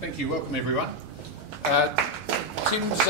Thank you. Welcome, everyone. Tim's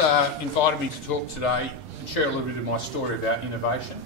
invited me to talk today and share a little bit of my story about innovation.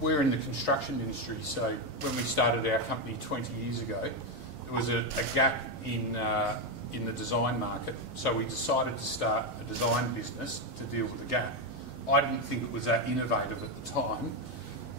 We're in the construction industry, so when we started our company 20 years ago, there was a gap in the design market, so we decided to start a design business to deal with the gap. I didn't think it was that innovative at the time,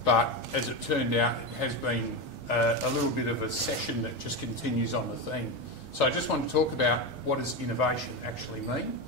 but as it turned out, it has been a little bit of a session that just continues on the theme. So I just want to talk about what does innovation actually mean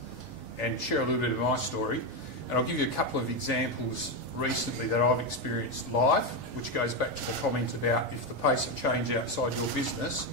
and share a little bit of my story. And I'll give you a couple of examples recently that I've experienced live, which goes back to the comment about if the pace of change outside your business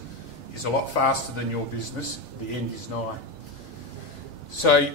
is a lot faster than your business, the end is nigh. So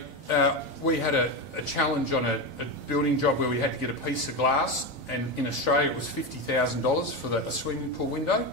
we had a challenge on a building job where we had to get a piece of glass, and in Australia it was $50,000 for a swimming pool window.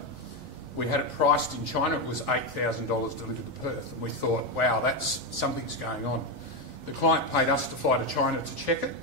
We had it priced in China, it was $8,000 delivered to Perth, and we thought, wow, something's going on. The client paid us to fly to China to check it.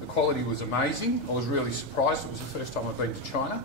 The quality was amazing. I was really surprised. It was the first time I'd been to China,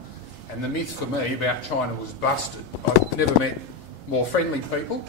and the myth for me about China was busted. I've never met more friendly people,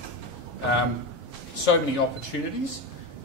so many opportunities,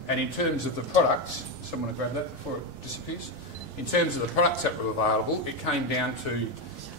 and in terms of the products, someone will grab that before it disappears. In terms of the products that were available, it came down to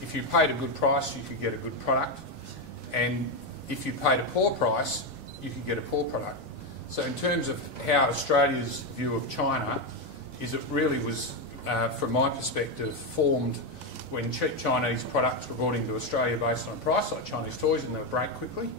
if you paid a good price, you could get a good product, and if you paid a poor price, you could get a poor product. So in terms of how Australia's view of China is, it really was, from my perspective, formed when cheap Chinese products were brought into Australia based on price, like Chinese toys, and they would break quickly.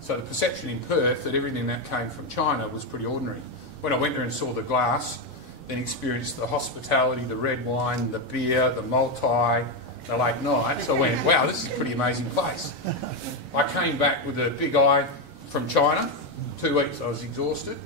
So the perception in Perth that everything that came from China was pretty ordinary. When I went there and saw the glass, then experienced the hospitality, the red wine, the beer, the multi, the late nights, I went, wow, this is a pretty amazing place. I came back with a big eye from China. 2 weeks I was exhausted,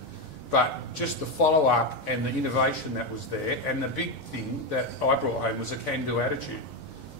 but just the follow-up and the innovation that was there, and the big thing that I brought home was a can-do attitude.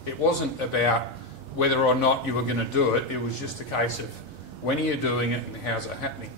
It wasn't about whether or not you were going to do it, it was just a case of when are you doing it and how's it happening.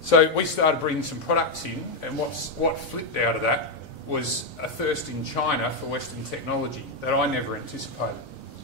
So we started bringing some products in, and what flipped out of that was a thirst in China for Western technology that I never anticipated.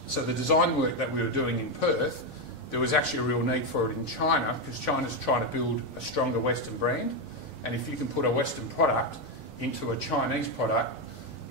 So the design work that we were doing in Perth, there was actually a real need for it in China, because China's trying to build a stronger Western brand, and if you can put a Western product into a Chinese product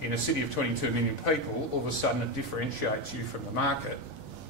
in a city of 22 million people, all of a sudden it differentiates you from the market,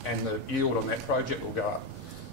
and the yield on that project will go up.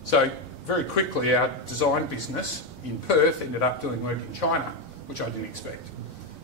So very quickly our design business in Perth ended up doing work in China, which I didn't expect.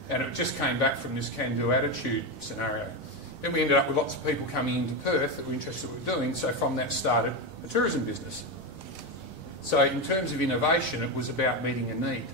And it just came back from this can-do attitude scenario. Then we ended up with lots of people coming into Perth that were interested in what we're doing, so from that started a tourism business. So in terms of innovation, it was about meeting a need.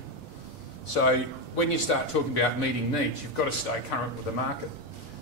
So when you start talking about meeting needs, you've got to stay current with the market.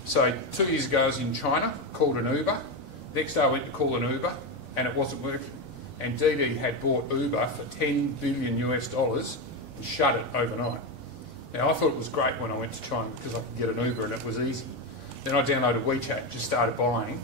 So 2 years ago I was in China, called an Uber. Next day I went to call an Uber, and it wasn't working. And DD had bought Uber for $10 billion and shut it overnight. Now I thought it was great when I went to China because I could get an Uber and it was easy. Then I downloaded WeChat, just started buying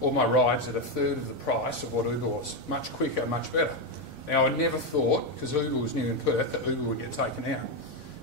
all my rides at a third of the price of what Uber was. Much quicker, much better. Now I never thought, because Uber was new in Perth, that Uber would get taken out.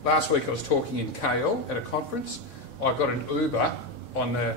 Last week I was talking in KL at a conference. I got an Uber on I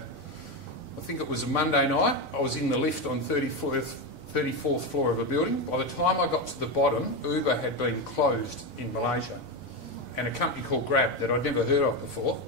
think it was a Monday night. I was in the lift on 34th floor of a building. By the time I got to the bottom, Uber had been closed in Malaysia. And a company called Grab, that I'd never heard of before,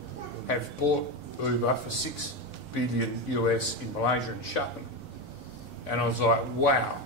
have bought Uber for $6 billion in Malaysia and shut them. And I was like, wow,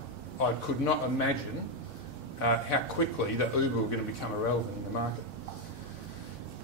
I could not imagine how quickly that Uber were going to become irrelevant in the market.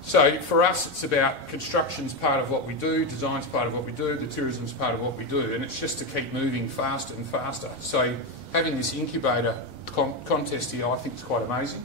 So for us, it's about construction's part of what we do, design's part of what we do, the tourism's part of what we do, and it's just to keep moving faster and faster. So having this incubator contest here, I think is quite amazing.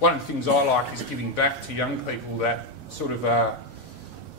One of the things I like is giving back to young people that sort of are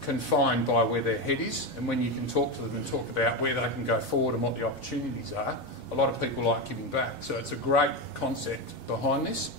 confined by where their head is, and when you can talk to them and talk about where they can go forward and what the opportunities are, a lot of people like giving back. So it's a great concept behind this.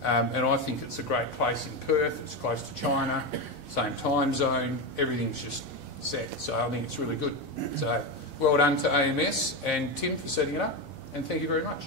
And I think it's a great place in Perth. It's close to China, same time zone, everything's just set. So I think it's really good. So well done to AMS and Tim for setting it up, and thank you very much.